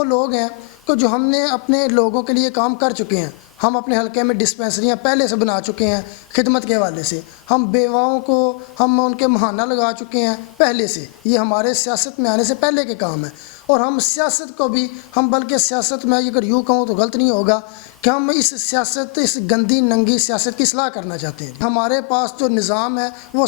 وہ لوگ ہیں کہ جو ہم نے اپنے لوگوں کے لیے کام کر چکے ہیں. ہم اپنے حلقے میں ڈسپینسریاں پہلے سے بنا چکے ہیں خدمت کے حوالے سے. ہم بیواؤں کو ہم ان کے مہانہ لگا چکے ہیں پہلے سے. یہ ہمارے سیاست میں آنے سے پہلے کے کام ہیں. اور ہم سیاست کو بھی بلکہ سیاست میں اگر یوں کہوں تو غلط نہیں ہوگا کہ ہم اس گندی ننگی سیاست کی اصلاح کرنا چاہتے ہیں. ہمارے پاس جو نظام ہے وہ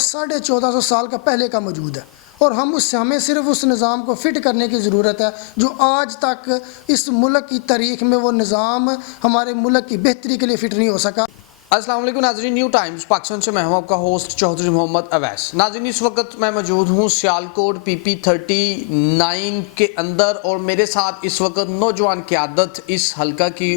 1450 سال کا پہلے کا موجود ہے اور ہمیں صرف اس نظام کو فٹ کرنے کی ضرورت ہے جو آج تک اس ملک کی تاریخ میں وہ نظام ہمارے ملک کی بہتری کے لیے فٹ نہیں ہو سکا. السلام علیکم ناظرین، نیو ٹائمز پاکستان سے میں ہوں آپ کا ہوسٹ چوہدری محمد اویس. ناظرین، اس وقت میں موجود ہوں سیالکوٹ PP39 کے اندر اور میرے ساتھ اس وقت نوجوان قیادت اس حلقہ کی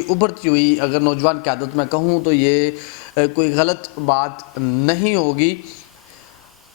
ابھرتی ہوئی، اگر نوجوان قیادت میں کہوں تو یہ کوئی غلط بات نہیں ہوگی.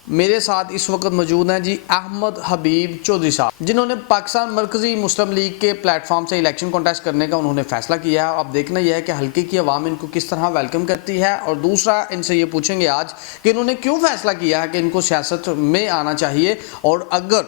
میرے ساتھ اس وقت موجود ہیں جی احمد حبیب چودھری صاحب، جنہوں نے پاکستان مرکزی مسلم لیگ کے پلیٹ فارم سے الیکشن کانٹیسٹ کرنے کا انہوں نے فیصلہ کیا ہے. اب دیکھنا یہ ہے کہ حلقے کی عوام ان کو کس طرح ویلکم کرتی ہے، اور دوسرا ان سے یہ پوچھیں گے آج کہ انہوں نے کیوں فیصلہ کیا ہے کہ ان کو سیاست میں آنا چاہیے، اور اگر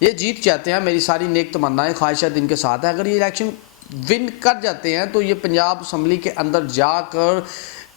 یہ جیت جاتے ہیں، میری ساری نیک تمنائیں خواہشات ان کے ساتھ ہیں، اگر یہ الیکشن ون کر جاتے ہیں تو یہ پنجاب اسمبلی کے اندر جا کر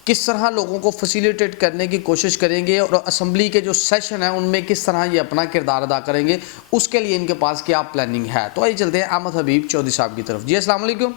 کس طرح لوگوں کو فیسیلیٹیٹ کرنے کی کوشش کریں گے، اور اسمبلی کے جو سیشن ہیں ان میں کس طرح یہ اپنا کردار ادا کریں گے، اس کے لیے ان کے پاس کیا پلاننگ ہے. تو آئیے چلتے ہیں احمد حبیب چودھری صاحب کی طرف. جی السلام علیکم.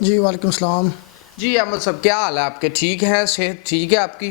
جی وعلیکم السلام. جی احمد صاحب، کیا حال ہے آپ کے؟ ٹھیک ہے؟ صحت ٹھیک ہے آپ کی؟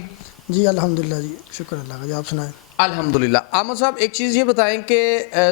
جی الحمدللہ. جی شکر اللہ کا. جی آپ سنائیں. الحمدللہ. احمد صاحب، ایک چیز یہ بتائیں کہ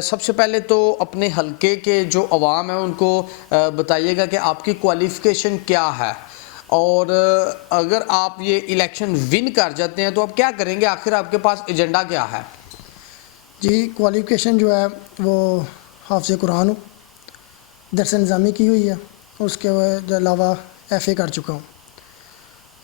سب سے پہلے تو اپنے حلقے کے جو عوام ہیں ان کو بتائیے گا کہ آپ کی کوالیفیکیشن کیا ہے، اور اگر آپ یہ الیکشن ون کر جاتے ہیں تو آپ کیا کریں گے، آخر آپ کے پاس ایجنڈا کیا ہے؟ جی کوالیفیکیشن جو ہے وہ حافظ قرآن ہوں، درس نظامی کی ہوئی ہے، اس کے علاوہ FA کر چکا ہوں.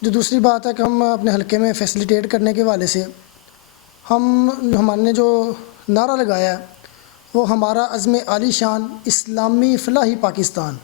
جو دوسری بات ہے کہ ہم اپنے حلقے میں فیسیلیٹیٹ کرنے کے حوالے سے ہم نے جو نعرہ لگایا ہے وہ ہمارا عزم عالی شان اسلامی فلاحی پاکستان،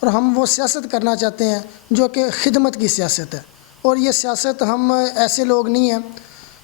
اور ہم وہ سیاست کرنا چاہتے ہیں جو کہ خدمت کی سیاست ہے. اور یہ سیاست ہم ایسے لوگ نہیں ہیں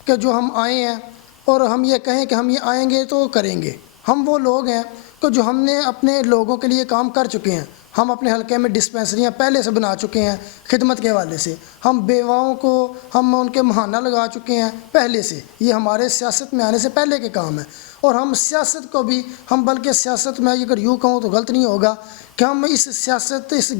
کہ جو ہم آئے ہیں اور ہم یہ کہیں کہ ہم یہ آئیں گے تو کریں گے. ہم وہ لوگ ہیں کہ جو ہم نے اپنے لوگوں کے لیے کام کر چکے ہیں. ہم اپنے حلقے میں ڈسپینسریاں پہلے سے بنا چکے ہیں خدمت کے حوالے سے. ہم بیواؤں کو ہم ان کے مہانہ لگا چکے ہیں پہلے سے. یہ ہمارے سیاست میں آنے سے پہلے کے کام ہیں. اور ہم سیاست کو بھی بلکہ سیاست میں اگر یوں کہوں تو غلط نہیں ہوگا کہ ہم اس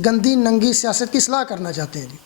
گندی ننگی سیاست کی اصلاح کرنا چاہتے ہیں. جی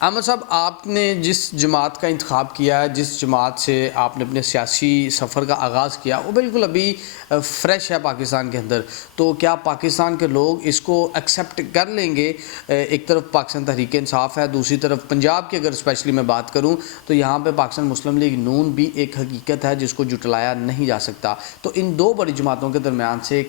احمد صاحب، آپ نے جس جماعت کا انتخاب کیا ہے، جس جماعت سے آپ نے اپنے سیاسی سفر کا آغاز کیا، وہ بالکل ابھی فریش ہے پاکستان کے اندر، تو کیا پاکستان کے لوگ اس کو ایکسیپٹ کر لیں گے؟ ایک طرف پاکستان تحریک انصاف ہے، دوسری طرف پنجاب کی اگر اسپیشلی میں بات کروں تو یہاں پہ پاکستان مسلم لیگ نون بھی ایک حقیقت ہے جس کو جٹلایا نہیں جا سکتا. تو ان دو بڑی جماعتوں کے درمیان سے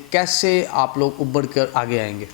کیسے آپ لوگ ابھر کر آگے آئیں گے؟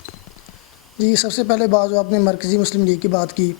جی سب سے پہلے بات جو آپ نے مرکزی مسلم لیگ کی بات کی،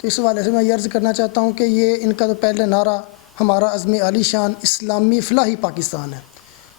تو اس حوالے سے میں یہ عرض کرنا چاہتا ہوں کہ یہ ان کا تو پہلے نعرہ ہمارا عزم عالی شان اسلامی فلاحی پاکستان ہے.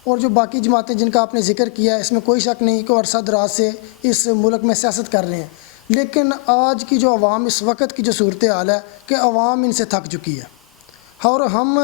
اور جو باقی جماعتیں جن کا آپ نے ذکر کیا ہے، اس میں کوئی شک نہیں کہ عرصہ دراز سے اس ملک میں سیاست کر رہے ہیں. لیکن آج کی جو عوام، اس وقت کی جو صورتحال ہے کہ عوام ان سے تھک چکی ہے. اور ہم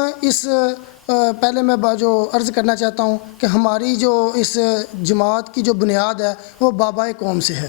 پہلے میں جو عرض کرنا چاہتا ہوں کہ ہماری جو اس جماعت کی جو بنیاد ہے وہ بابائے قوم سے ہے.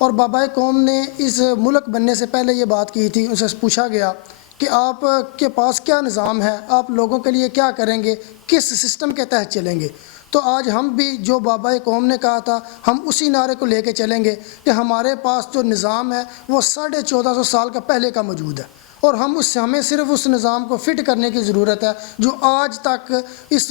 اور بابائے قوم نے اس ملک بننے سے پہلے یہ بات کی تھی، اسے پوچھا گیا کہ آپ کے پاس کیا نظام ہے، آپ لوگوں کے لیے کیا کریں گے، کس سسٹم کے تحت چلیں گے. تو آج ہم بھی جو بابائے قوم نے کہا تھا ہم اسی نعرے کو لے کے چلیں گے کہ ہمارے پاس جو نظام ہے وہ 1450 سال کا پہلے کا موجود ہے، اور ہمیں صرف اس نظام کو فٹ کرنے کی ضرورت ہے جو آج تک اس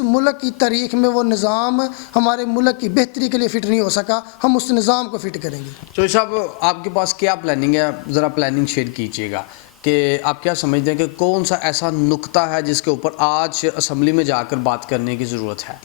ملک کی تاریخ میں وہ نظام ہمارے ملک کی بہتری کے لیے فٹ نہیں ہو سکا. ہم اس نظام کو فٹ کریں گے. چودھری صاحب، آپ کے پاس کیا پلاننگ ہے؟ ذرا پلاننگ شیئر کیجیے گا کہ آپ کیا سمجھتے ہیں کہ کون سا ایسا نقطہ ہے جس کے اوپر آج اسمبلی میں جا کر بات کرنے کی ضرورت ہے؟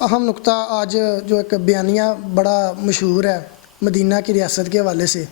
اہم نقطہ آج جو ایک بیانیہ بڑا مشہور ہے مدینہ کی ریاست کے حوالے سے،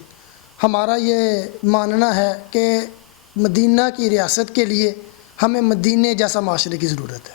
ہمارا یہ ماننا ہے کہ مدینہ کی ریاست کے لیے ہمیں مدینے جیسا معاشرے کی ضرورت ہے.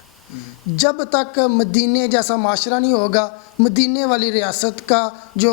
جب تک مدینے جیسا معاشرہ نہیں ہوگا، مدینے والی ریاست کا جو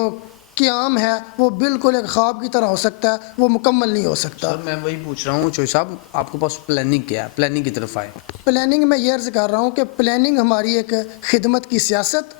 قیام ہے وہ بالکل ایک خواب کی طرح ہو سکتا ہے، وہ مکمل نہیں ہو سکتا. سر میں وہی پوچھ رہا ہوں چودھری صاحب، آپ کے پاس پلاننگ کیا ہے؟ پلاننگ کی طرف آئے. پلاننگ میں یہ عرض کر رہا ہوں کہ پلاننگ ہماری ایک خدمت کی سیاست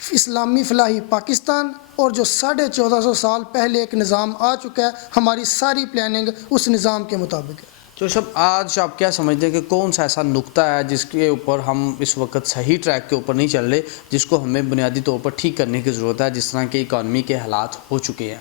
اسلامی فلاحی پاکستان اور جو 1450 سال پہلے ایک نظام آ چکا ہے، ہماری ساری پلاننگ اس نظام کے مطابق ہے۔ تو صاحب آج آپ کیا سمجھتے ہیں کہ کون سا ایسا نقطہ ہے جس کے اوپر ہم اس وقت صحیح ٹریک کے اوپر نہیں چل رہے، جس کو ہمیں بنیادی طور پر ٹھیک کرنے کی ضرورت ہے، جس طرح کے اکانومی کے حالات ہو چکے ہیں؟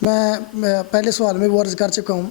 میں پہلے سوال میں وہ عرض کر چکا ہوں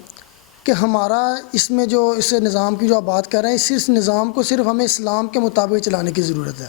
کہ ہمارا اس میں جو اس نظام کی جو آپ بات کر رہے ہیں، اس نظام کو صرف ہمیں اسلام کے مطابق چلانے کی ضرورت ہے۔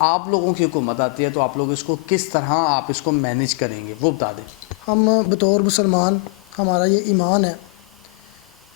آپ لوگوں کی حکومت آتی ہے تو آپ لوگ اس کو کس طرح آپ اس کو مینیج کریں گے، وہ بتا دیں۔ ہم بطور مسلمان، ہمارا یہ ایمان ہے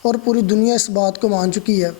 اور پوری دنیا اس بات کو مان چکی ہے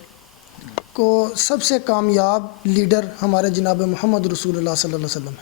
کہ سب سے کامیاب لیڈر ہمارے جناب محمد رسول اللہ صلی اللہ علیہ وسلم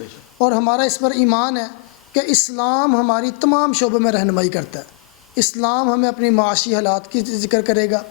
ہے، اور ہمارا اس پر ایمان ہے کہ اسلام ہماری تمام شعبوں میں رہنمائی کرتا ہے۔ اسلام ہمیں اپنی معاشی حالات کی ذکر کرے گا،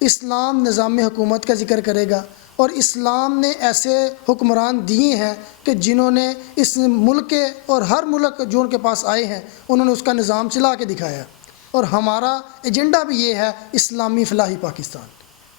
اسلام نظام حکومت کا ذکر کرے گا، اور اسلام نے ایسے حکمران دیے ہیں کہ جنہوں نے اس ملک کے اور ہر ملک جو ان کے پاس آئے ہیں انہوں نے اس کا نظام چلا کے دکھایا، اور ہمارا ایجنڈا بھی یہ ہے اسلامی فلاحی پاکستان،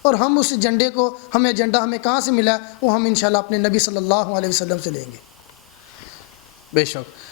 اور ہم اس ایجنڈے کو ایجنڈا ہمیں کہاں سے ملا ہے، وہ ہم انشاءاللہ اپنے نبی صلی اللہ علیہ وسلم سے لیں گے۔ بے شک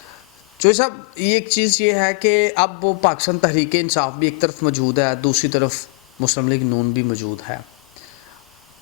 چوہے صاحب، یہ ایک چیز یہ ہے کہ اب وہ پاکستان تحریک انصاف بھی ایک طرف موجود ہے، دوسری طرف مسلم لیگ نون بھی موجود ہے،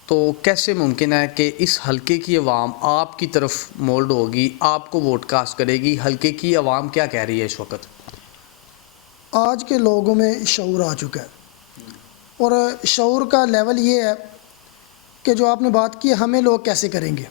تو کیسے ممکن ہے کہ اس حلقے کی عوام آپ کی طرف مولڈ ہوگی، آپ کو ووٹ کاسٹ کرے گی؟ حلقے کی عوام کیا کہہ رہی ہے اس وقت؟ آج کے لوگوں میں شعور آ چکا ہے، اور شعور کا لیول یہ ہے کہ جو آپ نے بات کی ہمیں لوگ کیسے کریں گے،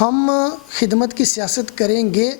ہم خدمت کی سیاست کریں گے،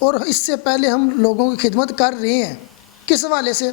اور اس سے پہلے ہم لوگوں کی خدمت کر رہے ہیں۔ کس حوالے سے؟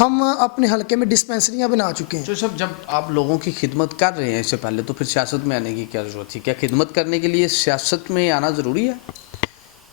ہم اپنے حلقے میں ڈسپینسریاں بنا چکے ہیں۔ تو صاحب جب آپ لوگوں کی خدمت کر رہے ہیں اس سے پہلے، تو پھر سیاست میں آنے کی کیا ضرورت تھی؟ کیا خدمت کرنے کے لیے سیاست میں آنا ضروری ہے؟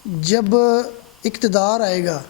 جب اقتدار آئے گا،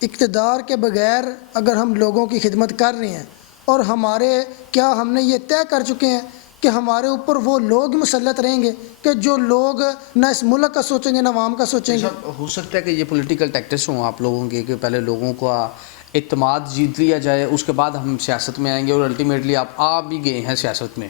اقتدار کے بغیر اگر ہم لوگوں کی خدمت کر رہے ہیں، اور ہم نے یہ طے کر چکے ہیں کہ ہمارے اوپر وہ لوگ مسلط رہیں گے کہ جو لوگ نہ اس ملک کا سوچیں گے نہ عوام کا سوچیں گے۔ ہو سکتا ہے کہ یہ پولیٹیکل ٹیکٹس ہوں آپ لوگوں کے، کہ پہلے لوگوں کا اعتماد جیت لیا جائے، اس کے بعد ہم سیاست میں آئیں گے، اور الٹیمیٹلی آپ آ بھی گئے ہیں سیاست میں۔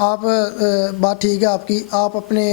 آپ بات ٹھیک ہے آپ کی، آپ اپنے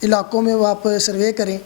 علاقوں میں آپ سروے کریں،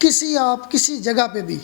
کسی جگہ پہ بھی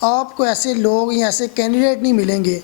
آپ کو ایسے لوگ یا ایسے کینڈیڈیٹ نہیں ملیں گے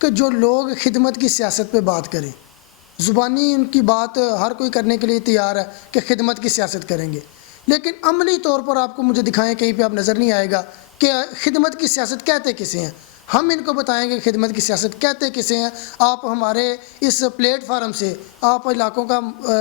کہ جو لوگ خدمت کی سیاست پہ بات کریں۔ زبانی ان کی بات ہر کوئی کرنے کے لیے تیار ہے کہ خدمت کی سیاست کریں گے، لیکن عملی طور پر آپ کو مجھے دکھائیں، کہیں پہ آپ نظر نہیں آئے گا کہ خدمت کی سیاست کہتے کسے ہیں۔ ہم ان کو بتائیں گے خدمت کی سیاست کہتے کسے ہیں۔ آپ ہمارے اس پلیٹ فارم سے آپ علاقوں کا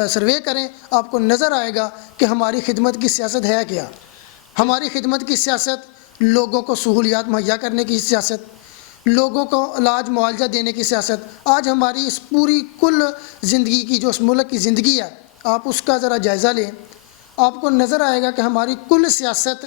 سروے کریں، آپ کو نظر آئے گا کہ ہماری خدمت کی سیاست ہے کیا۔ ہماری خدمت کی سیاست لوگوں کو سہولیات مہیا کرنے کی سیاست، لوگوں کو علاج معالجہ دینے کی سیاست۔ آج ہماری اس پوری کل زندگی کی جو اس ملک کی زندگی ہے، آپ اس کا ذرا جائزہ لیں، آپ کو نظر آئے گا کہ ہماری کل سیاست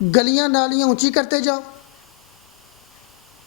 گلیاں نالیاں اونچی کرتے جاؤ،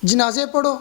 جنازے پڑھو،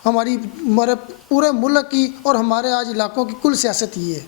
ہمارے پورے ملک کی اور ہمارے آج علاقوں کی کل سیاست یہ ہے۔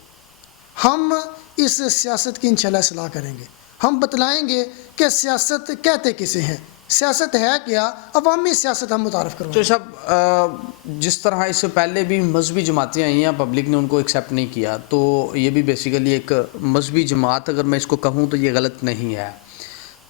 ہم اس سیاست کی انشاءاللہ اصلاح کریں گے، ہم بتلائیں گے کہ سیاست کہتے کسے ہیں، سیاست ہے کیا، عوامی سیاست ہم متعارف کروائیں تو صاحب جس طرح اس سے پہلے بھی مذہبی جماعتیں آئی ہیں، پبلک نے ان کو ایکسیپٹ نہیں کیا، تو یہ بھی بیسیکلی ایک مذہبی جماعت اگر میں اس کو کہوں تو یہ غلط نہیں ہے،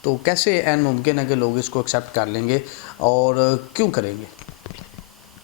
تو کیسے عین ممکن ہے کہ لوگ اس کو ایکسیپٹ کر لیں گے اور کیوں کریں گے؟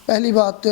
پہلی بات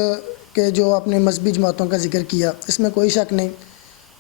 کہ جو آپ نے مذہبی جماعتوں کا ذکر کیا، اس میں کوئی شک نہیں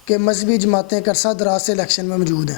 کہ مذہبی جماعتیں ایک عرصہ دراز سے الیکشن میں موجود ہیں،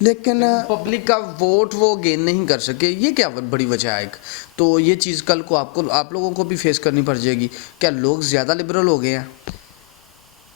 لیکن پبلک کا ووٹ وہ گین نہیں کر سکے، یہ کیا بڑی وجہ ہے ایک؟ تو یہ چیز کل کو آپ لوگوں کو بھی فیس کرنی پڑ جائے گی، کیا لوگ زیادہ لبرل ہو گئے ہیں؟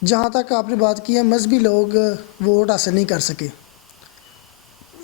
جہاں تک آپ نے بات کی ہے مذہبی لوگ ووٹ حاصل نہیں کر سکے،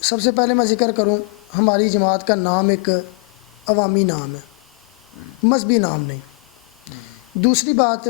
سب سے پہلے میں ذکر کروں ہماری جماعت کا نام ایک عوامی نام ہے، مذہبی نام نہیں۔ دوسری بات،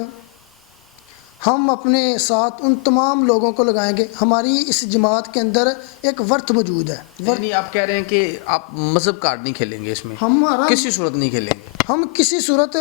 ہم اپنے ساتھ ان تمام لوگوں کو لگائیں گے، ہماری اس جماعت کے اندر ایک ورتھ موجود ہے۔ نہیں، آپ کہہ رہے ہیں کہ آپ مذہب کارڈ نہیں کھیلیں گے، اس میں کسی صورت نہیں کھیلیں گے؟ ہم کسی صورت،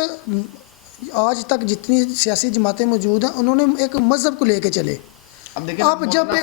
آج تک جتنی سیاسی جماعتیں موجود ہیں انہوں نے ایک مذہب کو لے کے چلے۔ اب دیکھیں،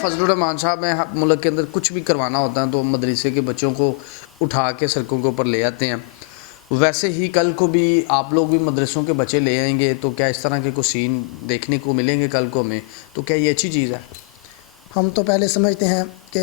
فضل الرحمان صاحب ہیں، ملک کے اندر کچھ بھی کروانا ہوتا ہے تو مدرسے کے بچوں کو اٹھا کے سڑکوں کے اوپر لے آتے ہیں، ویسے ہی کل کو بھی آپ لوگ بھی مدرسوں کے بچے لے آئیں گے، تو کیا اس طرح کے کوئی سین دیکھنے کو ملیں گے کل کو ہمیں؟ تو کیا یہ اچھی چیز ہے؟ ہم تو پہلے سمجھتے ہیں کہ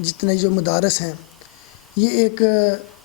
جتنے جو مدارس ہیں یہ ایک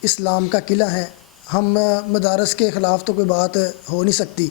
اسلام کا قلعہ ہے، ہم مدارس کے خلاف تو کوئی بات ہو نہیں سکتی،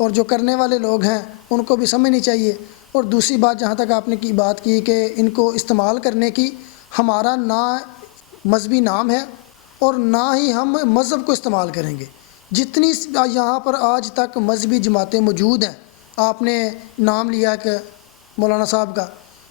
اور جو کرنے والے لوگ ہیں ان کو بھی سمجھنی چاہیے۔ اور دوسری بات جہاں تک آپ نے کی بات کی کہ ان کو استعمال کرنے کی، ہمارا نہ مذہبی نام ہے اور نہ ہی ہم مذہب کو استعمال کریں گے۔ جتنی یہاں پر آج تک مذہبی جماعتیں موجود ہیں، آپ نے نام لیا کہ مولانا صاحب کا،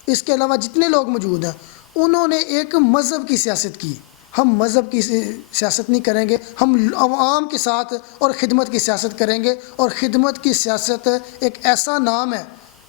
اس کے علاوہ جتنے لوگ موجود ہیں انہوں نے ایک مذہب کی سیاست کی۔ ہم مذہب کی سیاست نہیں کریں گے، ہم عوام کے ساتھ اور خدمت کی سیاست کریں گے۔ اور خدمت کی سیاست ایک ایسا نام ہے،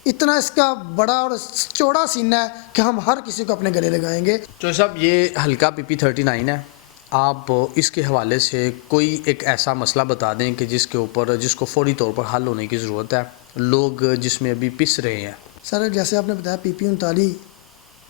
اتنا اس کا بڑا اور چوڑا سینہ ہے کہ ہم ہر کسی کو اپنے گلے لگائیں گے۔ چوہدری صاحب، یہ حلقہ PP39 ہے، آپ اس کے حوالے سے کوئی ایک ایسا مسئلہ بتا دیں کہ جس کو فوری طور پر حل ہونے کی ضرورت ہے، لوگ جس میں ابھی پس رہے ہیں۔ سر جیسے آپ نے بتایا PP39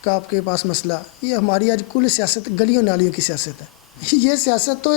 کا آپ کے پاس مسئلہ، یہ ہماری آج کل سیاست گلیوں نالیوں کی سیاست ہے۔ یہ سیاست تو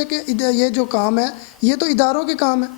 یہ جو کام ہے یہ تو اداروں کے کام ہے،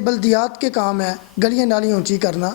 بلدیات کے کام ہے گلیاں نالیاں اونچی کرنا۔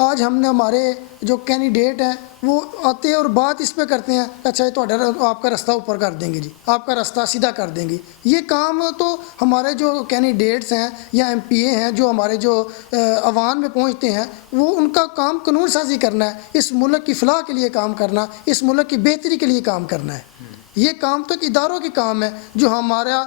آج ہم نے ہمارے جو کینڈیڈیٹ ہیں وہ آتے ہیں اور بات اس پہ کرتے ہیں، اچھا یہ آپ کا رستہ اوپر کر دیں گے جی، آپ کا رستہ سیدھا کر دیں گے۔ یہ کام تو ہمارے جو کینڈیڈیٹس ہیں یا MP ہیں جو ہمارے جو عوام میں پہنچتے ہیں، وہ ان کا کام قانون سازی کرنا ہے، اس ملک کی فلاح کے لیے کام کرنا، اس ملک کی بہتری کے لیے کام کرنا ہے۔ یہ کام تو اداروں کے کام ہے جو ہمارا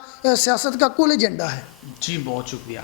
سیاست کا کل ایجنڈا ہے۔ جی بہت شکریہ۔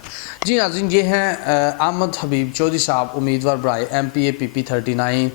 جی ناظرین، یہ ہیں احمد حبیب چودھری صاحب، امیدوار برائے MPA PP39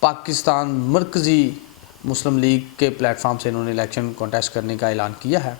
پاکستان مرکزی مسلم لیگ کے پلیٹ فارم سے انہوں نے الیکشن کانٹیسٹ کرنے کا اعلان کیا ہے۔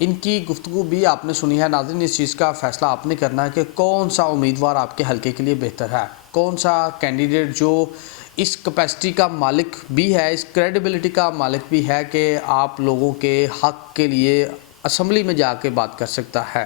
ان کی گفتگو بھی آپ نے سنی ہے۔ ناظرین، اس چیز کا فیصلہ آپ نے کرنا ہے کہ کون سا امیدوار آپ کے حلقے کے لیے بہتر ہے، کون سا کینڈیڈیٹ جو اس کیپیسٹی کا مالک بھی ہے، اس کریڈیبلٹی کا مالک بھی ہے کہ آپ لوگوں کے حق کے لیے اسمبلی میں جا کے بات کر سکتا ہے۔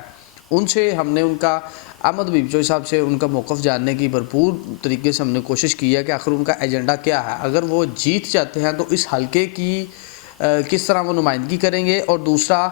ان سے ہم نے احمد حبیب چودھری صاحب سے ان کا موقف جاننے کی بھرپور طریقے سے ہم نے کوشش کی ہے کہ آخر ان کا ایجنڈا کیا ہے۔ اگر وہ جیت جاتے ہیں تو اس حلقے کی کس طرح وہ نمائندگی کریں گے، اور دوسرا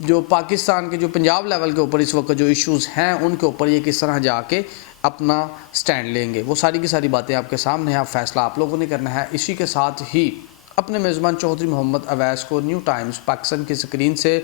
جو پاکستان کے جو پنجاب لیول کے اوپر اس وقت جو ایشوز ہیں ان کے اوپر یہ کس طرح جا کے اپنا سٹینڈ لیں گے، وہ ساری کی ساری باتیں آپ کے سامنے ہیں۔ اب فیصلہ آپ لوگوں نے کرنا ہے۔ اسی کے ساتھ ہی اپنے میزبان چوہدری محمد اویس کو نیو ٹائمز پاکستان کی سکرین سے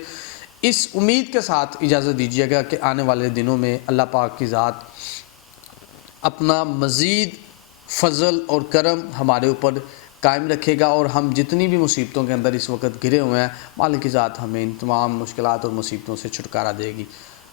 اس امید کے ساتھ اجازت دیجیے گا کہ آنے والے دنوں میں اللہ پاک کی ذات اپنا مزید فضل اور کرم ہمارے اوپر قائم رکھے گا، اور ہم جتنی بھی مصیبتوں کے اندر اس وقت گھرے ہوئے ہیں، مالک کی ذات ہمیں ان تمام مشکلات اور مصیبتوں سے چھٹکارا دے گی۔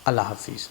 اللہ حافظ۔